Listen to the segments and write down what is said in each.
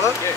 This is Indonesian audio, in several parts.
Shoulder. Okay.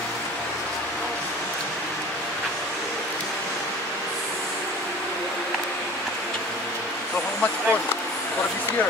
So how much for this year?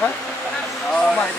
Huh? How much?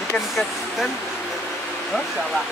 You can get 10? Huh? Inshallah.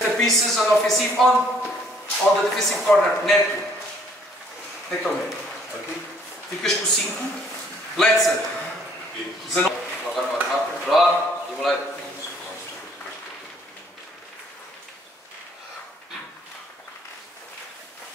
The pieces on offensive on the defensive corner, neto. Neto mesmo. Ok? Ficas com 5. Letson. 19. Agora mais rápido. Pronto. E vou lá.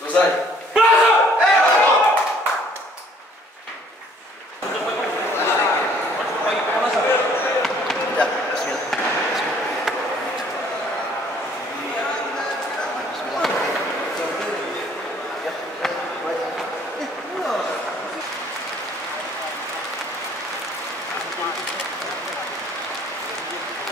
Rosário.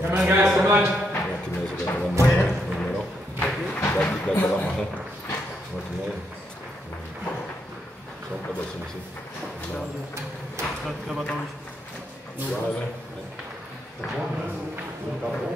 Come on guys, come on. Só um pedacinho assim. Quer botar onde? Vai, vai. Tá bom?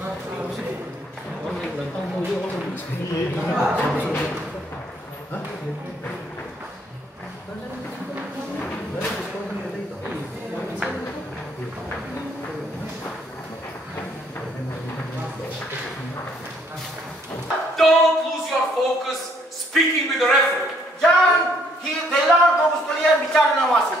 Don't lose your focus speaking with the referee. Jangan hilang fokus kalian bicara dengan wasit.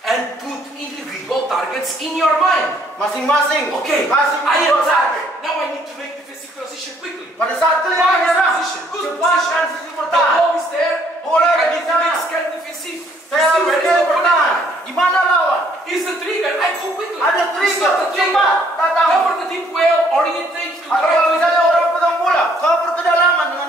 And put individual targets in your mind. Masing-masing. Okay, Masing I am target. Now I need to make defensive transition quickly. Pada saat kalian menyerang, Position, good cepat position. transisi The bertahan. ball is there. Bola I ada need di to make sana. scan defensive. Saya See harus where is skill the bertahan. opponent? Di mana lawan? Is the trigger? I go quickly. Ada It's trigger. not the trigger. Cepat datang. Cover the deep well, orientate to Atau kalau misalnya orang pegang bola, cover kedalaman dengan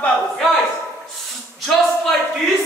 bagus. Guys, just like this,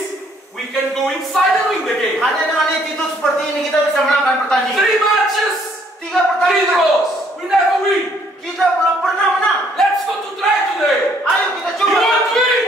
pertandingan. 3 matches, 3 3 pertandingan. draws. We never win. Kita belum pernah menang. Let's go to try today. Ayo kita You coba. want to win?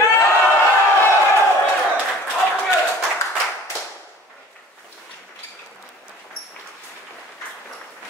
All together.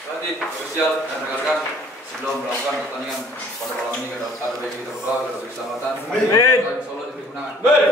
Berarti ofisial dan rekan-rekan sebelum melakukan pertandingan pada malam ini kita ada baik kita berdoa kita berkeselamatan. Amin. Solo diberi kemenangan. Amin.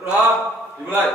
Berdoa dimulai.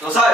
Selesai.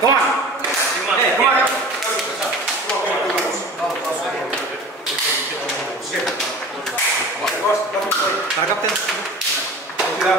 Come on. Para kapten. Tiga.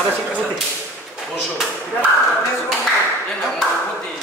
Ada sih putih. Dia nggak mau putih.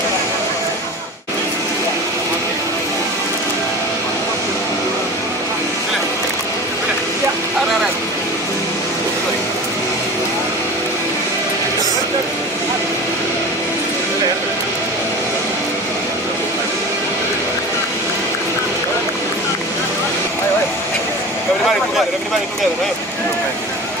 Everybody together, right?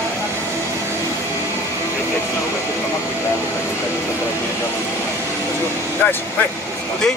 Guys, wait. Today,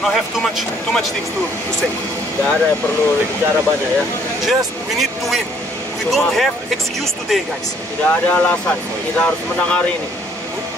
not have too much things to say. Tidak ada yang perlu bicara banyak ya. Just we need to win. We don't have excuse today, guys. Tidak ada alasan. Kita harus menang hari ini.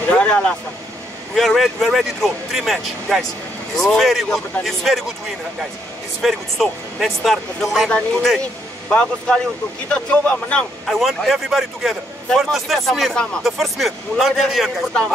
Tidak ada alasan. We are ready to draw 3 match, guys. It's Draw very 3 good. pertandingan. It's very good win, guys. It's very good. So let's start to win Kesempatan today. ini bagus sekali untuk kita coba menang. I want everybody together. Saya mau First kita minute, sama-sama. the first minute, Mulai until dari the end, menit guys. pertama.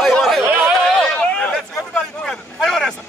Let's go, everybody together. Ayo, Reza.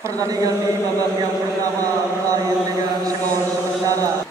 Pertandingan di babak yang pertama berakhir dengan skor sementara.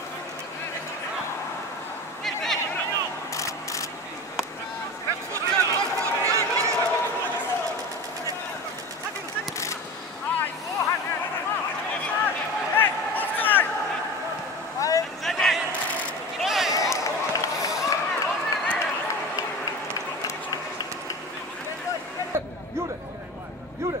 Unit.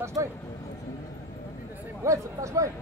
Touch play. Right, touch play.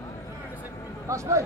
Touch play.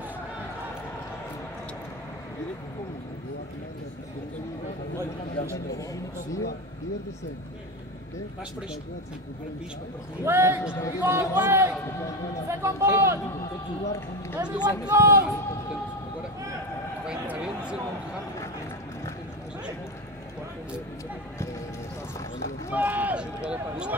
Mais para isto. Wait! Second ball! Everyone close! Agora vai entrar ele dizer muito rápido.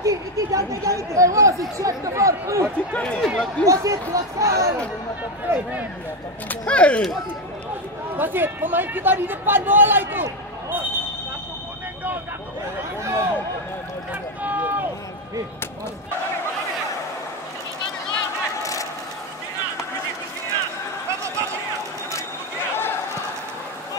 Iki, jangan pegang itu. Wasit, check the ball. Wasit, laksanakan. Wasit, pemain kita di depan bola itu.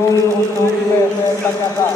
Untuk Jakarta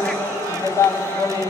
sedang oleh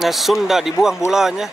Nah, Sunda dibuang bolanya.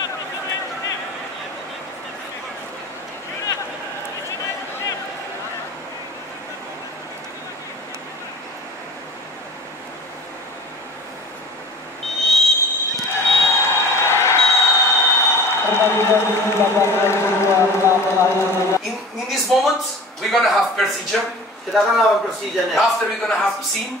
In this moment, we're gonna have Persija. Kita akan lawan Persija nih. After we're gonna have Psim,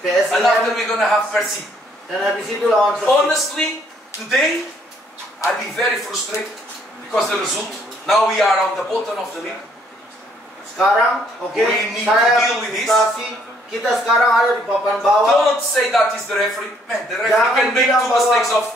PSM. and after we're gonna have Persib. Dan habis itu lawan Persib. Honestly, today I'll be very frustrated because the result. Now we are on the bottom of the league. Sekarang, oke, We need to saya deal with this. kita sekarang ada di papan bawah. Don't say that is the referee. Man, the referee Jangan can make bilang two bahwa- mistakes of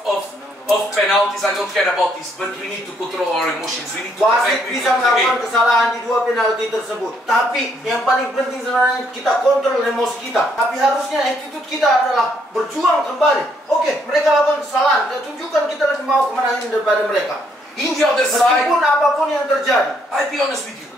penalties. I don't care about this, but we need to control our emotions. We need to Wasit protect bisa the melakukan game. kesalahan di 2 penalti tersebut. Tapi yang paling penting sebenarnya kita kontrol emosi kita. Tapi harusnya attitude kita adalah berjuang kembali. Oke, mereka lakukan kesalahan. Kita tunjukkan kita lebih mau kemenangan daripada mereka. In the other side, Meskipun apapun yang terjadi. I'll be honest with you.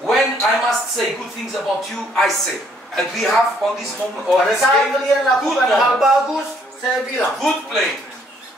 When I must say good things about you, I say. And we have on this moment, on Pada this saat game, kalian good lakukan hal moments, bagus, saya bilang. good play.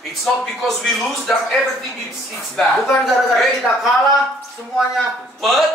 It's not because we lose that everything it's bad. Bukan gara-gara Okay? kita kalah, semuanya But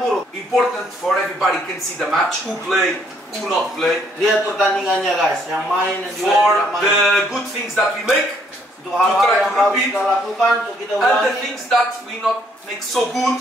buruk. important for everybody can see the match, who play, who not play. Lihat pertandingannya guys, yang main dan juga yang For tidak main. the good things that we make, Untuk hal-hal try yang to bagus repeat. kita lakukan, untuk kita and the ulangi. things that we not make so good,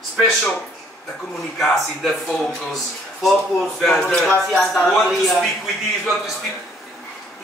special, the communication, the focus, Fokus, komunikasi antara want to kalian. speak with this, want to speak,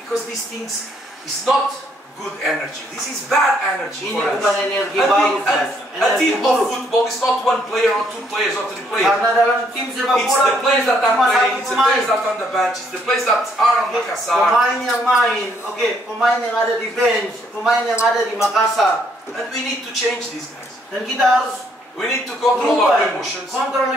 because these things is not good energy. This is bad energy Ini for us. bukan energi A bagus, team- guys. a Energi team of buruk. football is not one player or two players or three players. Karena dalam tim sepak It's bola the players that are cuma playing, satu it's the pemain. players that are on the bench, it's the players that are on Makassar. Pemain yang main, oke, pemain yang ada di bench, pemain yang ada di Makassar. And we need to change these guys. Dan kita harus We need to control berubah our ini. emotions. Kontrol We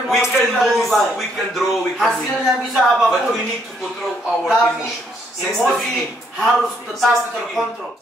emosi can kita lebih lose, baik. we can draw, we can win. Hasilnya bisa But apapun. we need to control our Tapi emotions. Since the emosi beginning. harus tetap Since the beginning. terkontrol.